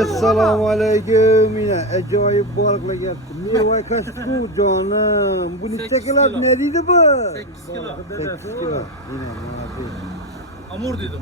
Esselamu aleyküm yine acayip balıkla geldi. Mirvay kaçtı canım. Bu neçe 8 kilo kilo. ne dedi bu? 8 kilo. 8 kilo. Yine ne Amur dedim.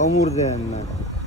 Amur diyenler.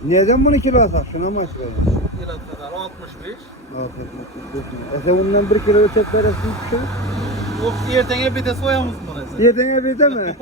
Neden bunu kilo atak? Şuna mı açmayın? Kilo kadar 65. Sen bundan 1 kilo ölçek veresin bir şey. Yok ertenge bir de soyamız bunu. Yedene bir de mi?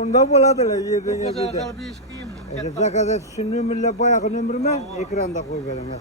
Onda buladılar yedene Koca bir de. kadar bir iş kıyım. Zakazet şu nömürle bayağı nömürme ekranda koy verin ya.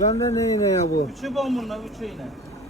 Ben de neyine ya bu? 3'ü bomurla 3'ü yine.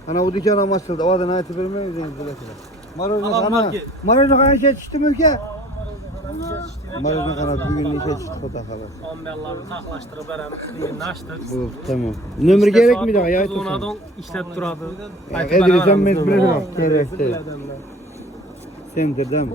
Ana o dükkan amaçladı. O adına ait vermeyiz yani zilekine. Marojna Alan kana. market. Marojna kana işe çıktı mı ki? Marojna kana bir gün işe çıktı o da haber. 10 belları taklaştırıp verem. Birini açtık. Bu tamam. Nömür gerek mi daha ya? Uzunadan işlep duradı. Edirsen mecbur bırak. Gerekti. Sendir değil mi?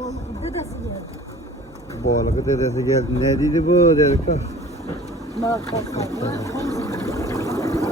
Balığı dedesi geldi. Ne dedi bu dedik ha?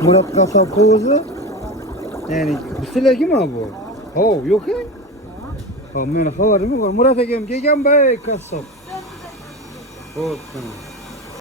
Murat Kasap kovuzu. Yani bir kim abi bu? Oh yok ya. Ha ben haber mi var? Murat Egem Gegem Bey Kasap. Oh tamam.